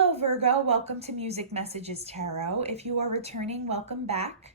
Hello Virgo, welcome to Music Messages Tarot. If you are returning, welcome back.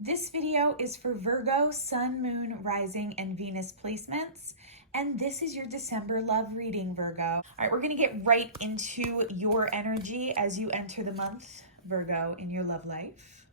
This video is for Virgo, Sun, Moon, Rising, and Venus placements. And this is your December love reading, Virgo. All right, we're gonna get right into your energy as you enter the month, Virgo, in your love life.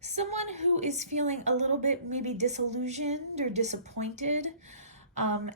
Someone who is feeling a little bit maybe disillusioned or disappointed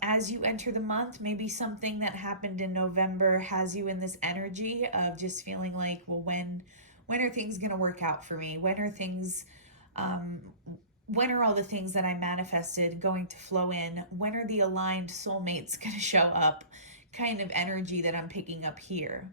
as you enter the month. Maybe something that happened in November has you in this energy of just feeling like, well, when are things going to work out for me? When are all the things that I manifested going to flow in? When are the aligned soulmates going to show up? Kind of energy that I'm picking up here.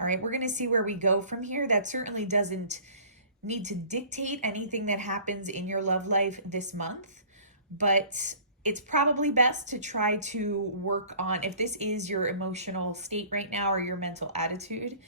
All right, we're going to see where we go from here. That certainly doesn't need to dictate anything that happens in your love life this month, but it's probably best to try to work on, if this is your emotional state right now or your mental attitude,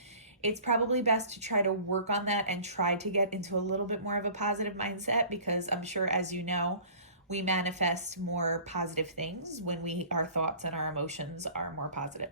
it's probably best to try to work on that and try to get into a little bit more of a positive mindset, because I'm sure, as you know, we manifest more positive things when our thoughts and our emotions are more positive,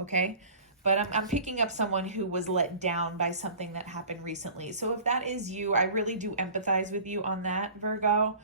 okay? But I'm picking up someone who was let down by something that happened recently. So if that is you, I really do empathize with you on that, Virgo.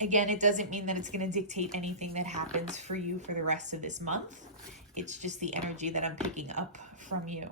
Again, it doesn't mean that it's going to dictate anything that happens for you for the rest of this month. It's just the energy that I'm picking up from you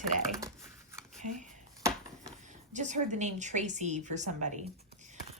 today. Okay. Just heard the name Tracy for somebody.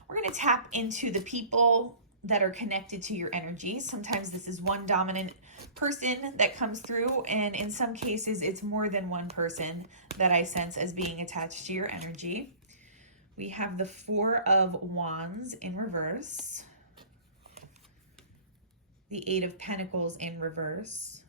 We're going to tap into the people that are connected to your energy. Sometimes this is one dominant person that comes through, and in some cases it's more than one person that I sense as being attached to your energy. We have the Four of Wands in reverse, the Eight of Pentacles in reverse,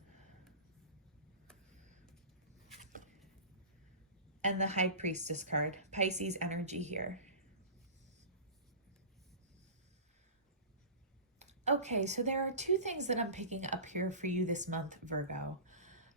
and the High Priestess card, Pisces energy here. Okay, so there are two things that I'm picking up here for you this month, Virgo.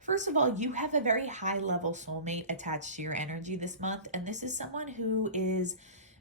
First of all, you have a very high level soulmate attached to your energy this month, and this is someone who is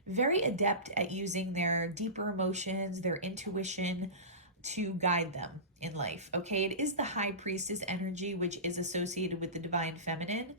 very adept at using their deeper emotions, their intuition to guide them in life, okay? It is the High Priestess energy, which is associated with the Divine Feminine,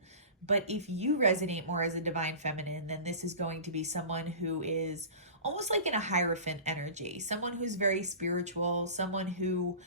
but if you resonate more as a Divine Feminine, then this is going to be someone who is almost like in a Hierophant energy, someone who's very spiritual, someone who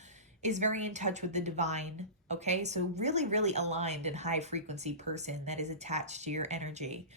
is very in touch with the divine, okay? So really, really aligned and high frequency person that is attached to your energy.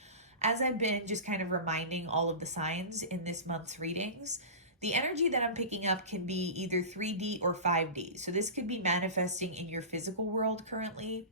As I've been just kind of reminding all of the signs in this month's readings, the energy that I'm picking up can be either 3D or 5D. So this could be manifesting in your physical world currently.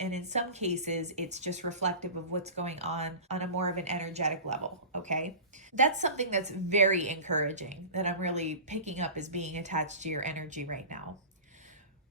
And in some cases, it's just reflective of what's going on a more of an energetic level, okay? That's something that's very encouraging that I'm really picking up as being attached to your energy right now.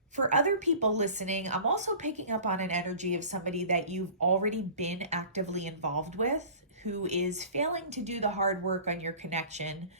For other people listening, I'm also picking up on an energy of somebody that you've already been actively involved with, who is failing to do the hard work on your connection.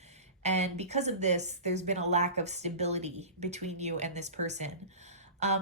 And because of this, there's been a lack of stability between you and this person.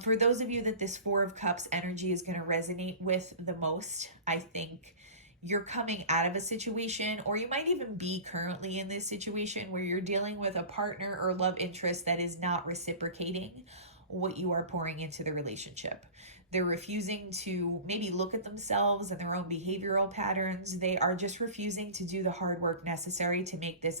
For those of you that this Four of Cups energy is going to resonate with the most, I think you're coming out of a situation, or you might even be currently in this situation where you're dealing with a partner or love interest that is not reciprocating what you are pouring into the relationship. They're refusing to maybe look at themselves and their own behavioral patterns. They are just refusing to do the hard work necessary to make this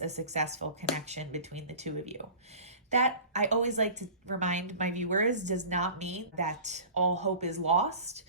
a successful connection between the two of you. That, I always like to remind my viewers, does not mean that all hope is lost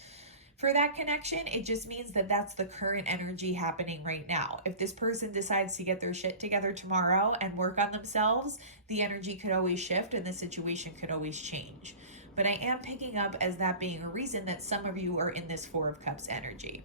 for that connection. It just means that that's the current energy happening right now. If this person decides to get their shit together tomorrow and work on themselves, the energy could always shift and the situation could always change. But I am picking up as that being a reason that some of you are in this Four of Cups energy.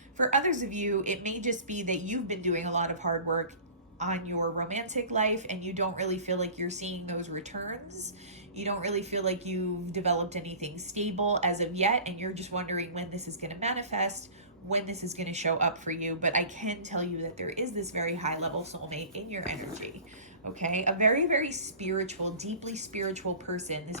For others of you, it may just be that you've been doing a lot of hard work on your romantic life and you don't really feel like you're seeing those returns. You don't really feel like you've developed anything stable as of yet, and you're just wondering when this is going to manifest, when this is going to show up for you. But I can tell you that there is this very high level soulmate in your energy, okay? A very, very spiritual, deeply spiritual person. This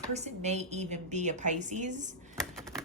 person may even be a Pisces,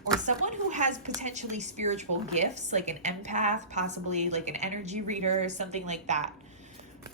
or someone who has potentially spiritual gifts, like an empath, possibly like an energy reader, something like that.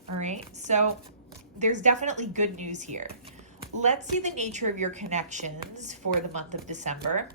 All right, so there's definitely good news here. Let's see the nature of your connections for the month of December.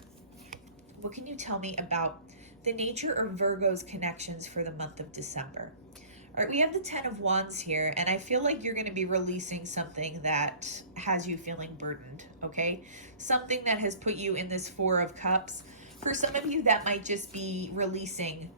What can you tell me about the nature of Virgo's connections for the month of December? All right, we have the 10 of Wands here, and I feel like you're going to be releasing something that has you feeling burdened, okay? Something that has put you in this 4 of Cups. For some of you, that might just be releasing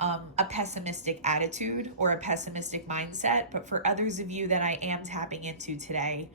a pessimistic attitude or a pessimistic mindset. But for others of you that I am tapping into today,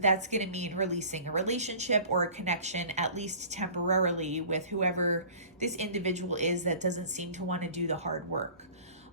that's going to mean releasing a relationship or a connection, at least temporarily, with whoever this individual is that doesn't seem to want to do the hard work.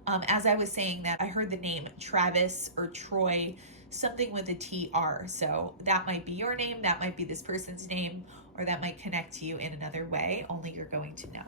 As I was saying that, I heard the name Travis or Troy, something with a TR. So that might be your name, that might be this person's name, or that might connect to you in another way. Only you're going to know.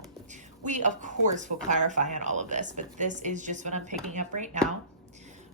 We, of course, will clarify on all of this, but this is just what I'm picking up right now.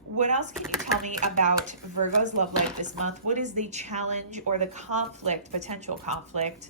What else can you tell me about Virgo's love life this month? What is the challenge or the conflict, potential conflict,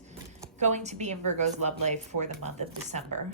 going to be in Virgo's love life for the month of December?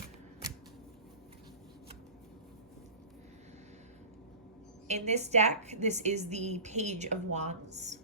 In this deck, this is the Page of Wands.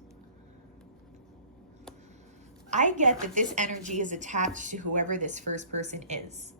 I get that this energy is attached to whoever this first person is.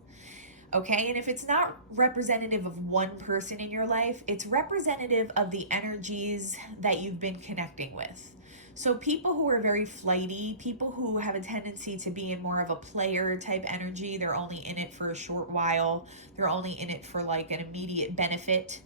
Okay, and if it's not representative of one person in your life, it's representative of the energies that you've been connecting with. So people who are very flighty, people who have a tendency to be in more of a player type energy, they're only in it for a short while, they're only in it for like an immediate benefit.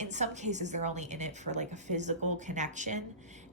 In some cases, they're only in it for like a physical connection,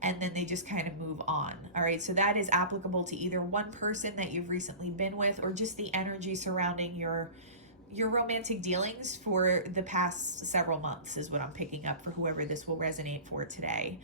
and then they just kind of move on. All right, so that is applicable to either one person that you've recently been with, or just the energy surrounding your romantic dealings for the past several months is what I'm picking up for whoever this will resonate for today.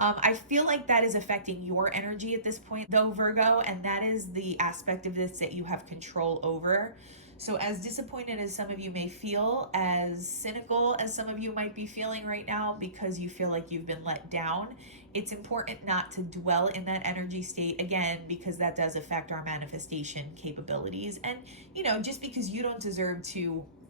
I feel like that is affecting your energy at this point, though, Virgo, and that is the aspect of this that you have control over. So as disappointed as some of you may feel, as cynical as some of you might be feeling right now because you feel like you've been let down, it's important not to dwell in that energy state again, because that does affect our manifestation capabilities. And, you know, just because you don't deserve to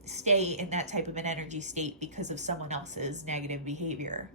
stay in that type of an energy state because of someone else's negative behavior.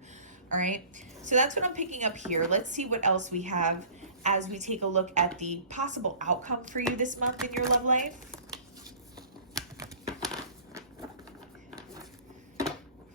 All right. So that's what I'm picking up here. Let's see what else we have as we take a look at the possible outcome for you this month in your love life.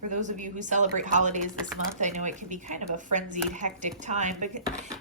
For those of you who celebrate holidays this month, I know it can be kind of a frenzied, hectic time, but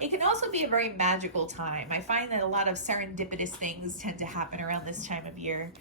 it can also be a very magical time. I find that a lot of serendipitous things tend to happen around this time of year.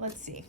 Let's see.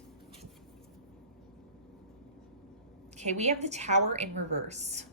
Okay, we have the Tower in reverse.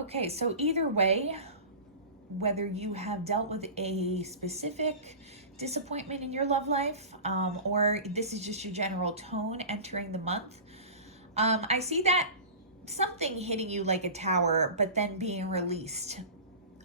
Okay, so either way, whether you have dealt with a specific disappointment in your love life, or this is just your general tone entering the month, I see that something hitting you like a tower, but then being released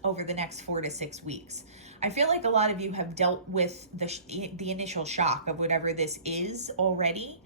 over the next 4 to 6 weeks. I feel like a lot of you have dealt with the initial shock of whatever this is already.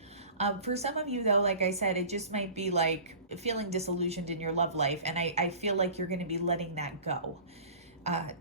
For some of you, though, like I said, it just might be like feeling disillusioned in your love life, and I feel like you're going to be letting that go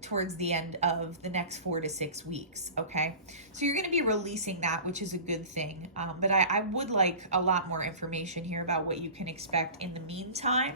towards the end of the next 4 to 6 weeks, okay? So you're going to be releasing that, which is a good thing, but I would like a lot more information here about what you can expect in the meantime.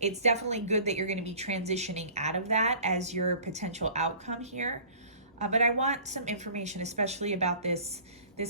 It's definitely good that you're going to be transitioning out of that as your potential outcome here, but I want some information, especially about this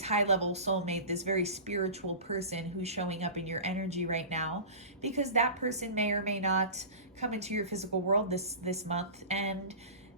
high-level soulmate, this very spiritual person who's showing up in your energy right now, because that person may or may not come into your physical world this month and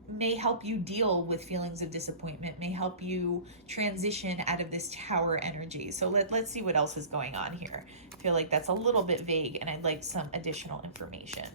may help you deal with feelings of disappointment, may help you transition out of this tower energy. So let's see what else is going on here. I feel like that's a little bit vague, and I'd like some additional information.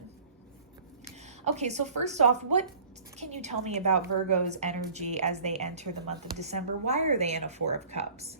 Okay, so first off, what can you tell me about Virgo's energy as they enter the month of December? Why are they in a 4 of Cups?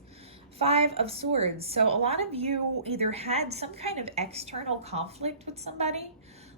5 of Swords. So a lot of you either had some kind of external conflict with somebody,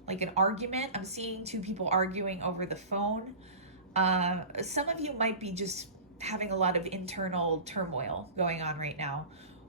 like an argument. I'm seeing 2 people arguing over the phone. Some of you might be just having a lot of internal turmoil going on right now,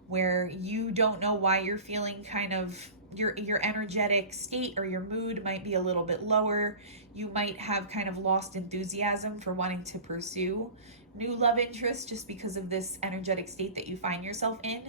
where you don't know why you're feeling kind of your energetic state or your mood might be a little bit lower. You might have kind of lost enthusiasm for wanting to pursue new love interests just because of this energetic state that you find yourself in.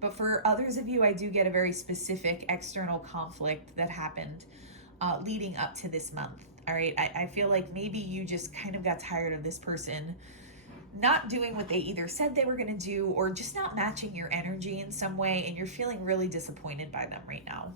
But for others of you, I do get a very specific external conflict that happened leading up to this month. All right. I feel like maybe you just kind of got tired of this person not doing what they either said they were going to do or just not matching your energy in some way, and you're feeling really disappointed by them right now.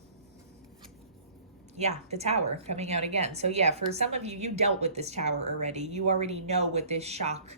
Yeah, the Tower coming out again. So yeah, for some of you, you dealt with this Tower already. You already know what this shock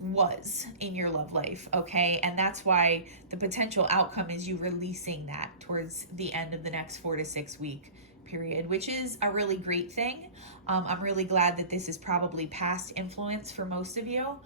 was in your love life, okay? And that's why the potential outcome is you releasing that towards the end of the next 4 to 6 week period, which is a really great thing. I'm really glad that this is probably past influence for most of you.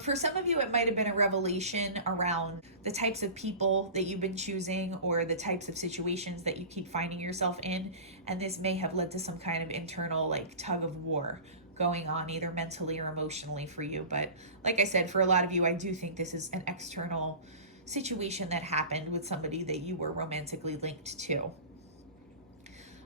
For some of you, it might have been a revelation around the types of people that you've been choosing or the types of situations that you keep finding yourself in. And this may have led to some kind of internal like tug of war going on either mentally or emotionally for you. But like I said, for a lot of you, I do think this is an external situation that happened with somebody that you were romantically linked to.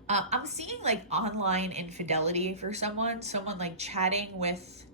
I'm seeing like online infidelity for someone like chatting with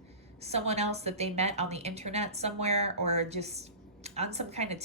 someone else that they met on the internet somewhere or just on some kind of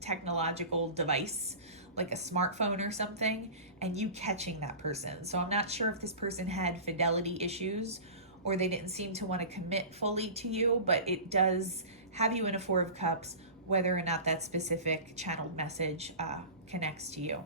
technological device like a smartphone or something, and you catching that person. So I'm not sure if this person had fidelity issues or they didn't seem to want to commit fully to you, but it does have you in a Four of Cups, whether or not that specific channeled message connects to you.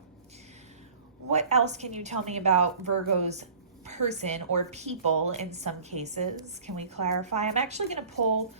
What else can you tell me about Virgo's person or people in some cases? Can we clarify? I'm actually going to pull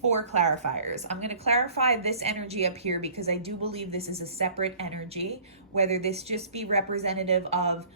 4 clarifiers. I'm going to clarify this energy up here because I do believe this is a separate energy, whether this just be representative of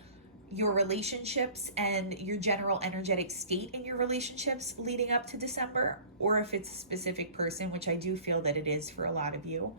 your relationships and your general energetic state in your relationships leading up to December, or if it's a specific person, which I do feel that it is for a lot of you.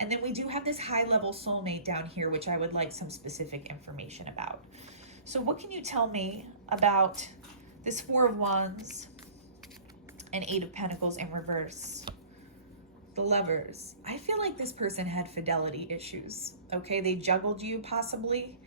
And then we do have this high level soulmate down here, which I would like some specific information about. So what can you tell me about this 4 of Wands and 8 of Pentacles in reverse? The Lovers. I feel like this person had fidelity issues. Okay, they juggled you possibly.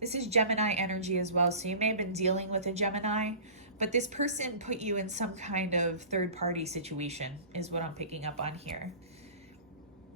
This is Gemini energy as well, so you may have been dealing with a Gemini, but this person put you in some kind of third-party situation is what I'm picking up on here.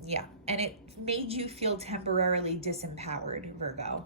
Yeah, and it made you feel temporarily disempowered, Virgo.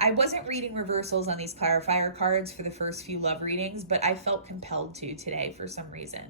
I wasn't reading reversals on these clarifier cards for the first few love readings, but I felt compelled to today for some reason.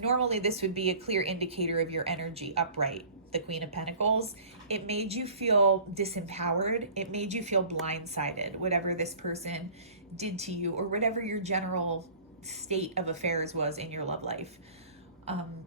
Normally, this would be a clear indicator of your energy upright, the Queen of Pentacles. It made you feel disempowered. It made you feel blindsided, whatever this person did to you or whatever your general state of affairs was in your love life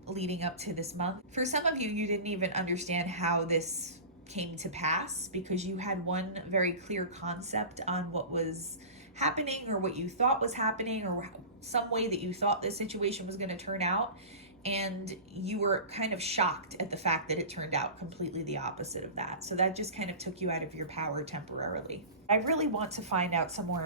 leading up to this month. For some of you, you didn't even understand how this came to pass because you had one very clear concept on what was happening or what you thought was happening or some way that you thought this situation was going to turn out, and you were kind of shocked at the fact that it turned out completely the opposite of that. So that just kind of took you out of your power temporarily. I really want to find out some more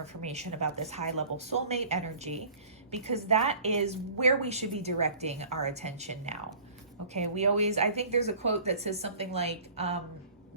information about this high level soulmate energy because that is where we should be directing our attention now. Okay, I think there's a quote that says something like,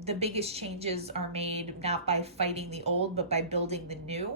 the biggest changes are made not by fighting the old, but by building the new.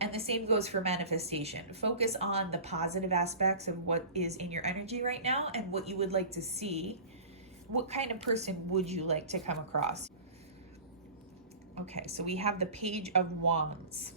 And the same goes for manifestation. Focus on the positive aspects of what is in your energy right now and what you would like to see. What kind of person would you like to come across? Okay, so we have the Page of Wands.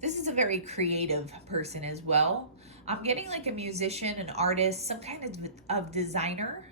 This is a very creative person as well. I'm getting like a musician, an artist, some kind of designer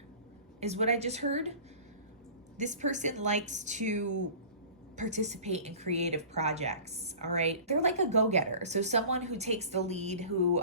is what I just heard. This person likes to participate in creative projects, all right? They're like a go-getter. So someone who takes the lead, who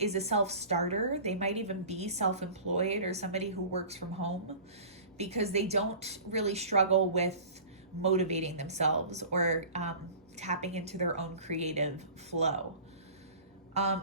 is a self-starter. They might even be self-employed or somebody who works from home because they don't really struggle with motivating themselves or tapping into their own creative flow.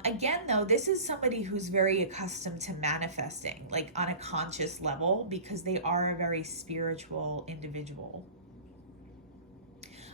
Again, though, this is somebody who's very accustomed to manifesting, like on a conscious level, because they are a very spiritual individual.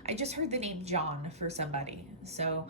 I just heard the name John for somebody. So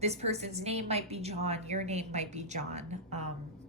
this person's name might be John, your name might be John.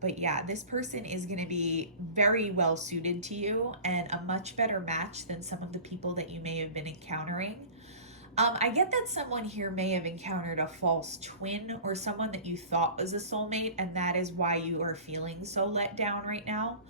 But yeah, this person is going to be very well suited to you and a much better match than some of the people that you may have been encountering. I get that someone here may have encountered a false twin or someone that you thought was a soulmate, and that is why you are feeling so let down right now.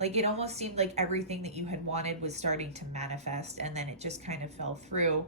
Like it almost seemed like everything that you had wanted was starting to manifest, and then it just kind of fell through.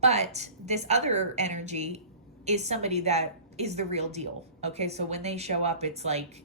But this other energy is somebody that is the real deal. Okay, so when they show up, it's like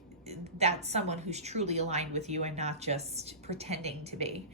that's someone who's truly aligned with you and not just pretending to be.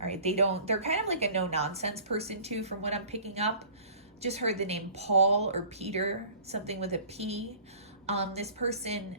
All right, they're kind of like a no nonsense person too, from what I'm picking up. Just heard the name Paul or Peter, something with a P. This person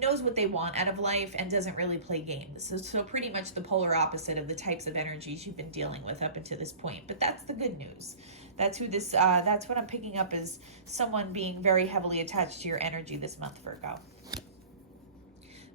knows what they want out of life and doesn't really play games. So pretty much the polar opposite of the types of energies you've been dealing with up until this point. But that's the good news. That's who this. That's what I'm picking up as someone being very heavily attached to your energy this month, Virgo.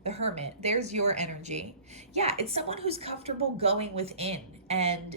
The Hermit. There's your energy. Yeah, it's someone who's comfortable going within, and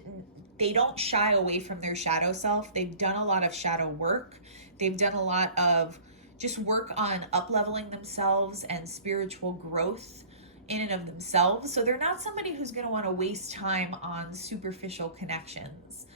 they don't shy away from their shadow self. They've done a lot of shadow work. They've done a lot of just work on up-leveling themselves and spiritual growth in and of themselves. So they're not somebody who's going to want to waste time on superficial connections.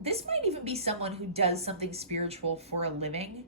This might even be someone who does something spiritual for a living,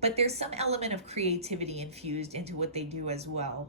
but there's some element of creativity infused into what they do as well.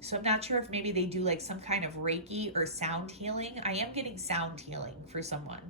So I'm not sure if maybe they do like some kind of Reiki or sound healing. I am getting sound healing for someone.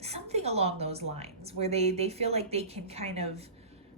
Something along those lines where they feel like they can kind of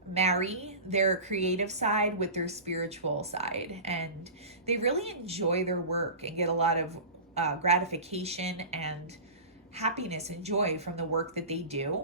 marry their creative side with their spiritual side, and they really enjoy their work and get a lot of gratification and happiness and joy from the work that they do.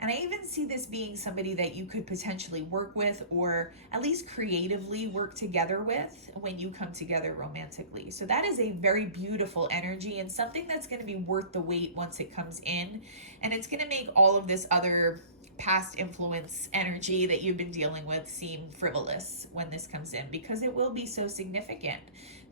And I even see this being somebody that you could potentially work with, or at least creatively work together with when you come together romantically. So that is a very beautiful energy, and something that's going to be worth the wait once it comes in. And it's going to make all of this other past influence energy that you've been dealing with seem frivolous when this comes in, because it will be so significant.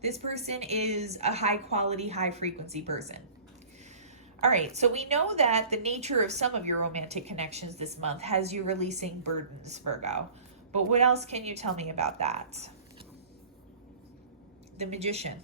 This person is a high quality, high frequency person. All right, so we know that the nature of some of your romantic connections this month has you releasing burdens, Virgo. But what else can you tell me about that? The Magician.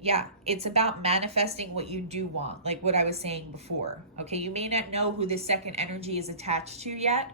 Yeah, it's about manifesting what you do want, like what I was saying before. Okay, you may not know who this second energy is attached to yet,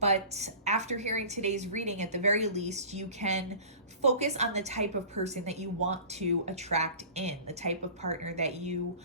but after hearing today's reading, at the very least, you can focus on the type of person that you want to attract in, the type of partner that you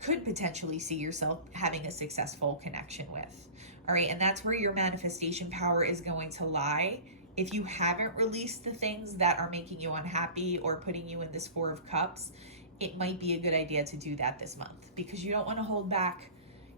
could potentially see yourself having a successful connection with. All right, and that's where your manifestation power is going to lie. If you haven't released the things that are making you unhappy or putting you in this Four of Cups, it might be a good idea to do that this month, because you don't want to hold back,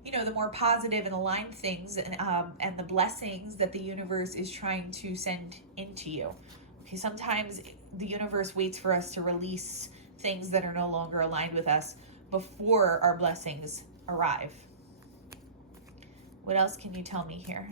the more positive and aligned things and the blessings that the universe is trying to send into you. Okay, sometimes the universe waits for us to release things that are no longer aligned with us before our blessings arrive. What else can you tell me here?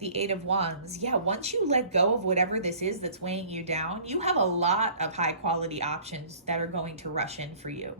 The Eight of Wands. Yeah, once you let go of whatever this is that's weighing you down, you have a lot of high quality options that are going to rush in for you.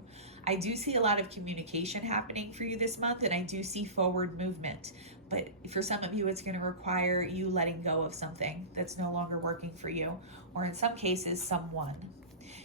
I do see a lot of communication happening for you this month, and I do see forward movement. But for some of you, it's going to require you letting go of something that's no longer working for you, or in some cases, someone.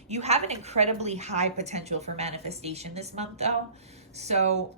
You have an incredibly high potential for manifestation this month, though. So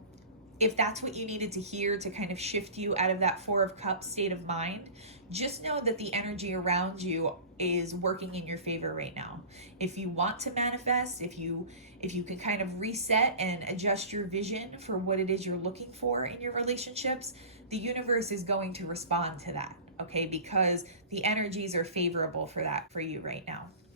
if that's what you needed to hear to kind of shift you out of that Four of Cups state of mind, just know that the energy around you is working in your favor right now. If you want to manifest, if you can kind of reset and adjust your vision for what it is you're looking for in your relationships, the universe is going to respond to that, okay? Because the energies are favorable for that for you right now.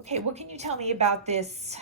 Okay, what can you tell me about this?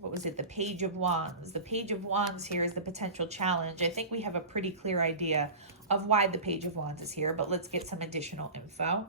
What was it? The Page of Wands. The Page of Wands here is the potential challenge. I think we have a pretty clear idea of why the Page of Wands is here, but let's get some additional info.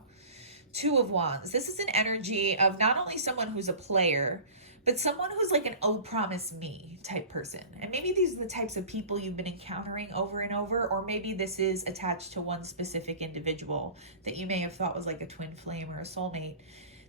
Two of Wands. This is an energy of not only someone who's a player, but someone who's like an "oh, promise me" type person. And maybe these are the types of people you've been encountering over and over, or maybe this is attached to one specific individual that you may have thought was like a twin flame or a soulmate.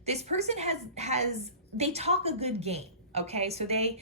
This person they talk a good game, okay? So they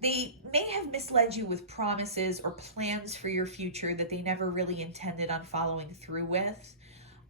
may have misled you with promises or plans for your future that they never really intended on following through with.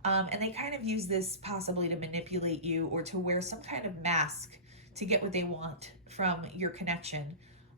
And they kind of use this possibly to manipulate you or to wear some kind of mask to get what they want from your connection.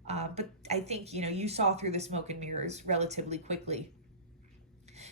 But I think, you saw through the smoke and mirrors relatively quickly.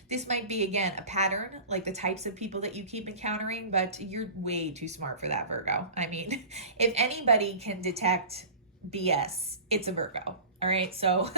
This might be, again, a pattern, like the types of people that you keep encountering, but you're way too smart for that, Virgo. I mean, if anybody can detect BS, it's a Virgo. All right. So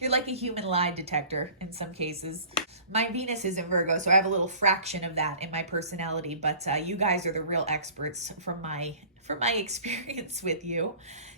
you're like a human lie detector in some cases. My Venus is in Virgo, so I have a little fraction of that in my personality, but you guys are the real experts from my experience with you.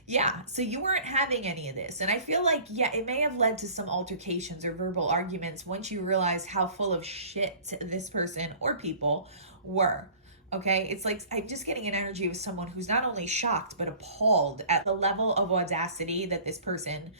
Yeah, so you weren't having any of this. And I feel like, yeah, it may have led to some altercations or verbal arguments once you realize how full of shit this person or people were. Okay, it's like I'm just getting an energy of someone who's not only shocked but appalled at the level of audacity that this person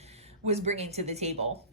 was bringing to the table.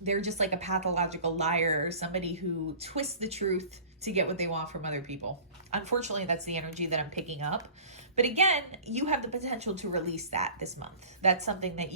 They're just like a pathological liar or somebody who twists the truth to get what they want from other people. Unfortunately, that's the energy that I'm picking up. But again, you have the potential to release that this month. That's something that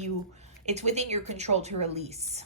it's within your control to release,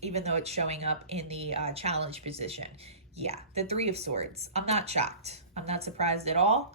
even though it's showing up in the challenge position. Yeah, the Three of Swords. I'm not shocked. I'm not surprised at all.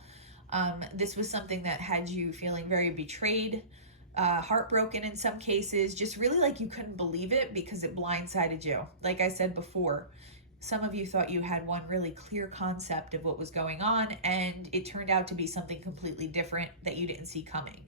This was something that had you feeling very betrayed, heartbroken in some cases, just really like you couldn't believe it because it blindsided you. Like I said before, some of you thought you had one really clear concept of what was going on, and it turned out to be something completely different that you didn't see coming.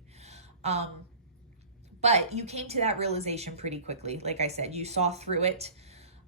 But you came to that realization pretty quickly. Like I said, you saw through it.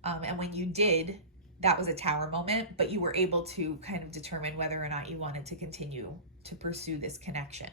And when you did, that was a tower moment, but you were able to kind of determine whether or not you wanted to continue to pursue this connection.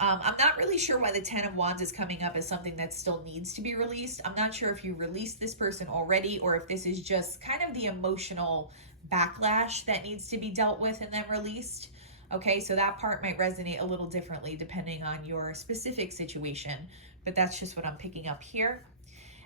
I'm not really sure why the Ten of Wands is coming up as something that still needs to be released. I'm not sure if you released this person already or if this is just kind of the emotional backlash that needs to be dealt with and then released. Okay, so that part might resonate a little differently depending on your specific situation, but that's just what I'm picking up here.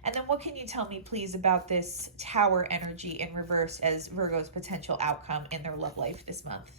And then what can you tell me, please, about this Tower energy in reverse as Virgo's potential outcome in their love life this month?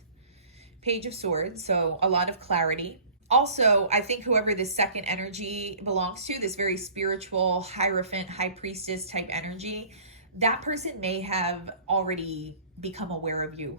Page of Swords, so a lot of clarity. Also, I think whoever this second energy belongs to, this very spiritual, Hierophant, High Priestess type energy, that person may have already become aware of you,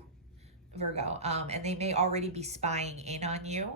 Virgo, and they may already be spying in on you.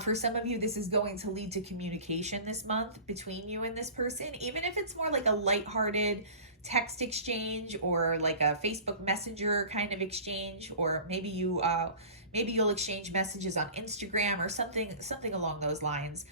For some of you, this is going to lead to communication this month between you and this person, even if it's more like a lighthearted text exchange or like a Facebook Messenger kind of exchange, or maybe you'll exchange messages on Instagram or something along those lines.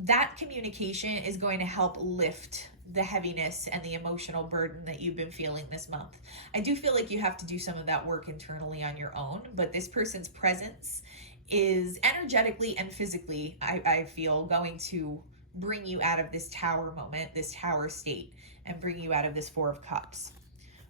That communication is going to help lift the heaviness and the emotional burden that you've been feeling this month. I do feel like you have to do some of that work internally on your own, but this person's presence is energetically and physically, I feel, going to bring you out of this tower moment, this tower state, and bring you out of this Four of Cups.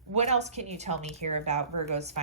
What else can you tell me here about Virgo's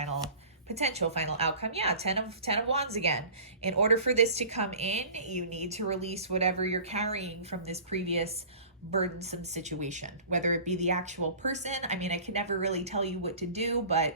potential final outcome? Yeah, Ten of Wands again. In order for this to come in, you need to release whatever you're carrying from this previous burdensome situation, whether it be the actual person. I mean, I can never really tell you what to do, but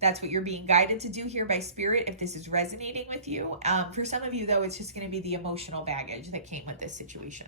that's what you're being guided to do here by Spirit if this is resonating with you. For some of you, though, it's just going to be the emotional baggage that came with this situation.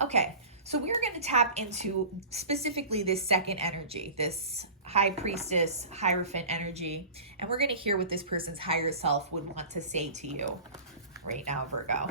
Okay, so we're going to tap into specifically this second energy, this High Priestess, Hierophant energy, and we're going to hear what this person's higher self would want to say to you right now, Virgo.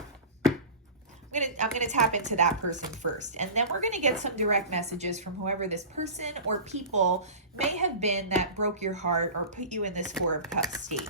I'm gonna tap into that person first, and then we're gonna get some direct messages from whoever this person or people may have been that broke your heart or put you in this Four of Cups state.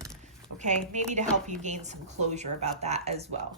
Okay, maybe to help you gain some closure about that as well.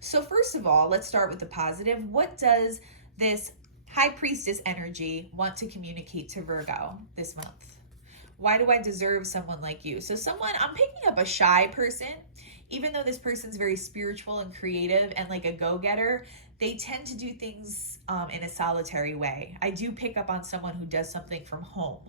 So first of all, let's start with the positive. What does this High Priestess energy want to communicate to Virgo this month? Why do I deserve someone like you? So I'm picking up a shy person. Even though this person's very spiritual and creative and like a go-getter, they tend to do things in a solitary way. I do pick up on someone who does something from home.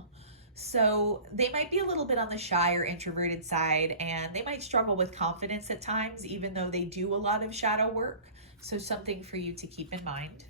So they might be a little bit on the shy or introverted side, and they might struggle with confidence at times, even though they do a lot of shadow work. So something for you to keep in mind.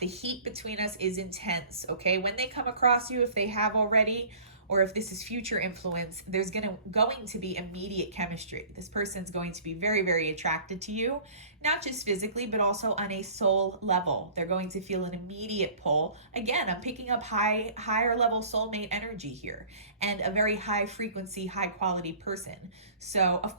The heat between us is intense, okay? When they come across you, if they have already, or if this is future influence, there's going to be immediate chemistry. This person's going to be very, very attracted to you, not just physically, but also on a soul level. They're going to feel an immediate pull. Again, I'm picking up higher level soulmate energy here, and a very high frequency, high quality person. So of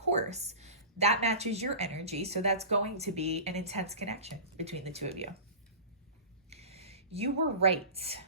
course, that matches your energy. So that's going to be an intense connection between the two of you. You were right.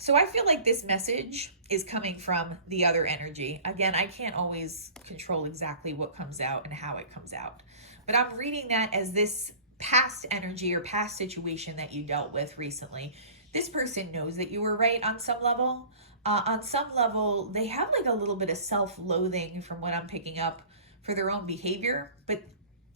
So I feel like this message is coming from the other energy. Again, I can't always control exactly what comes out and how it comes out. But I'm reading that as this past energy or past situation that you dealt with recently. This person knows that you were right on some level. On some level, they have like a little bit of self-loathing from what I'm picking up for their own behavior, but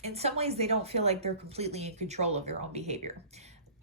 in some ways they don't feel like they're completely in control of their own behavior.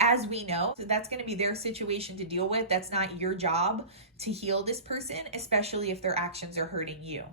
As we know, that's going to be their situation to deal with. That's not your job to heal this person, especially if their actions are hurting you.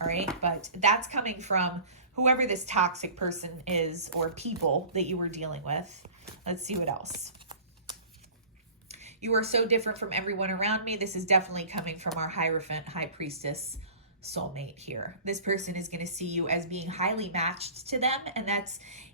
All right. But that's coming from whoever this toxic person is or people that you were dealing with. Let's see what else. You are so different from everyone around me. This is definitely coming from our Hierophant, High Priestess soulmate here. This person is going to see you as being highly matched to them, and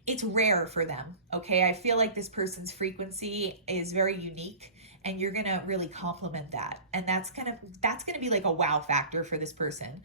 it's rare for them. Okay, I feel like this person's frequency is very unique, and you're going to really complement that, and that's going to be like a wow factor for this person.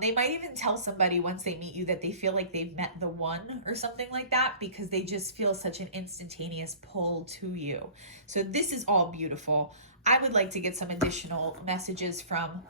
They might even tell somebody once they meet you that they feel like they've met the one or something like that, because they just feel such an instantaneous pull to you. So this is all beautiful. I would like to get some additional messages from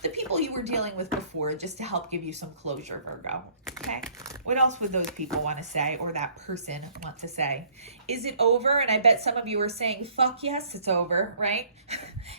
the people you were dealing with before, just to help give you some closure, Virgo. Okay? What else would those people want to say, or that person want to say? Is it over? And I bet some of you are saying, fuck yes, it's over, right?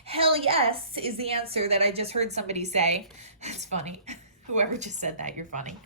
Hell yes is the answer that I just heard somebody say. That's funny. Whoever just said that, you're funny.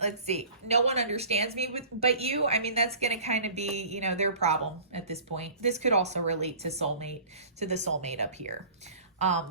Let's see. No one understands me but you. I mean, that's going to kind of be, their problem at this point. This could also relate to the soulmate up here.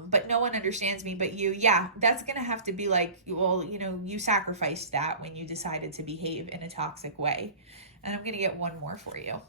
But no one understands me but you. Yeah, that's going to have to be like, well, you sacrificed that when you decided to behave in a toxic way. And I'm going to get one more for you.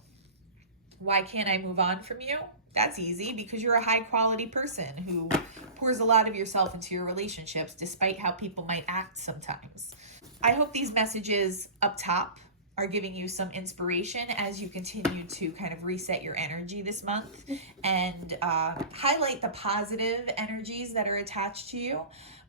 Why can't I move on from you? That's easy, because you're a high quality person who pours a lot of yourself into your relationships, despite how people might act sometimes. I hope these messages up top are giving you some inspiration as you continue to kind of reset your energy this month and highlight the positive energies that are attached to you.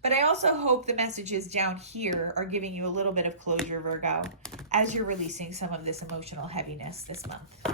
But I also hope the messages down here are giving you a little bit of closure, Virgo, as you're releasing some of this emotional heaviness this month.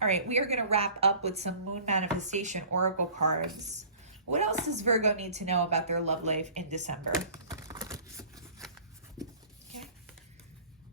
All right, we are going to wrap up with some Moon Manifestation Oracle cards. What else does Virgo need to know about their love life in December?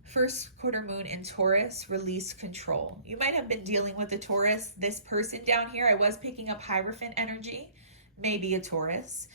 First quarter moon in Taurus, release control. You might have been dealing with a Taurus. This person down here, I was picking up Hierophant energy, maybe a Taurus.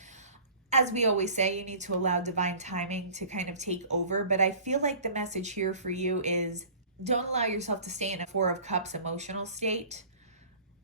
As we always say, you need to allow divine timing to kind of take over, but I feel like the message here for you is don't allow yourself to stay in a Four of Cups emotional state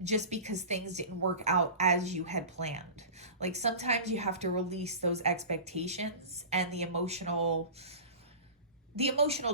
just because things didn't work out as you had planned. Like sometimes you have to release those expectations and the emotional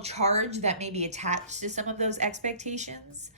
charge that may be attached to some of those expectations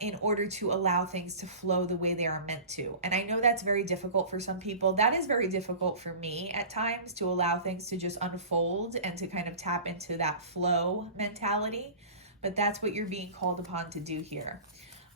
in order to allow things to flow the way they are meant to. And I know that's very difficult for some people. That is very difficult for me at times, to allow things to just unfold and to kind of tap into that flow mentality. But that's what you're being called upon to do here.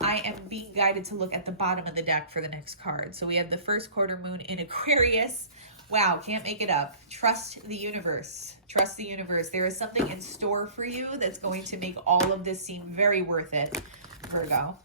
I am being guided to look at the bottom of the deck for the next card. So we have the first quarter moon in Aquarius. Wow, can't make it up. Trust the universe. Trust the universe. There is something in store for you that's going to make all of this seem very worth it, Virgo.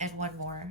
And one more.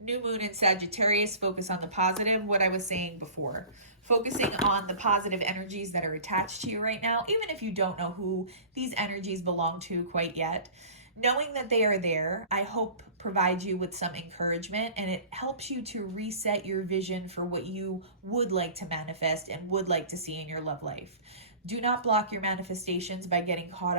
New moon in Sagittarius. Focus on the positive. What I was saying before. Focusing on the positive energies that are attached to you right now, even if you don't know who these energies belong to quite yet. Knowing that they are there, I hope provides you with some encouragement, and it helps you to reset your vision for what you would like to manifest and would like to see in your love life. Do not block your manifestations by getting caught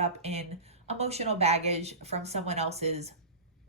up in emotional baggage from someone else's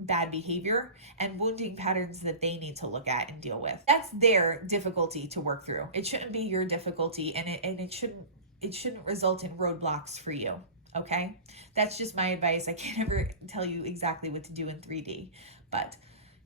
bad behavior and wounding patterns that they need to look at and deal with. That's their difficulty to work through. It shouldn't be your difficulty, and it shouldn't result in roadblocks for you. Okay, that's just my advice. I can't ever tell you exactly what to do in 3D, but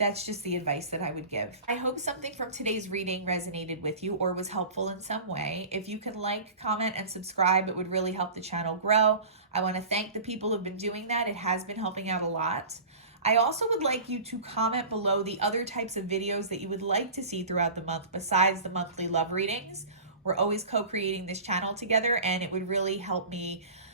that's just the advice that I would give. I hope something from today's reading resonated with you or was helpful in some way. If you can like, comment, and subscribe, it would really help the channel grow. I want to thank the people who've been doing that. It has been helping out a lot. I also would like you to comment below the other types of videos that you would like to see throughout the month besides the monthly love readings. We're always co-creating this channel together, and it would really help me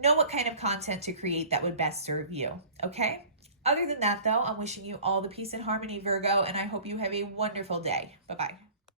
know what kind of content to create that would best serve you. Okay? Other than that, though, I'm wishing you all the peace and harmony, Virgo, and I hope you have a wonderful day. Bye-bye.